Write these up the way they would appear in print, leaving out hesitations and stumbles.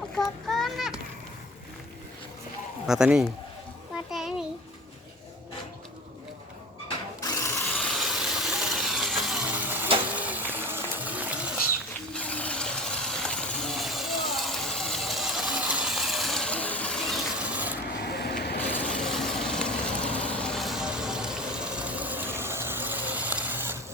Coconut. Mata nih. Mata ini.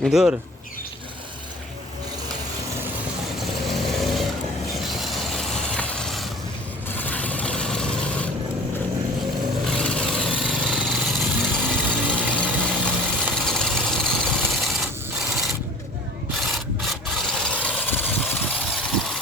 Mundur.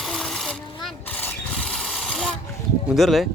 Gunung-gunungan. Ya. Mundur le.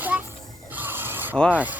Gas. Awas.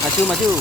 Maju, maju.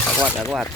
Gak kuat, gak kuat.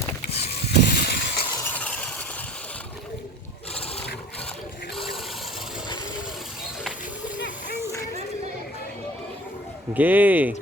Oke.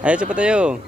Ayo cepet ayo.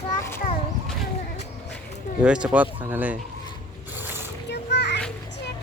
Gatel. Yo cepet sana le. Coba cek.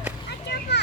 Coba.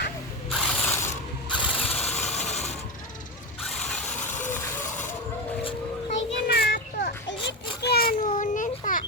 Kayak kenapa? Ini pikiran nunin pak.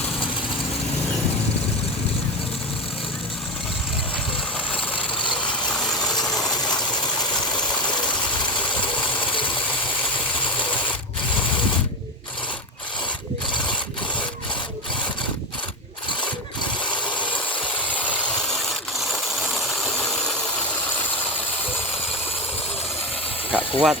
Gak kuat.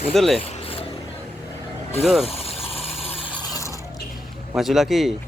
Mundur le. Mundur. Maju lagi.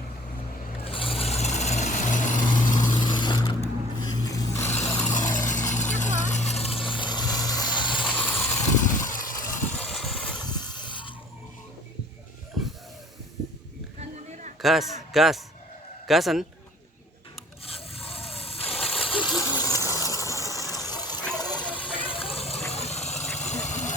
Gas, gas. Gasan.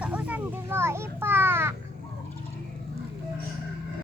Gak usah dulu pak.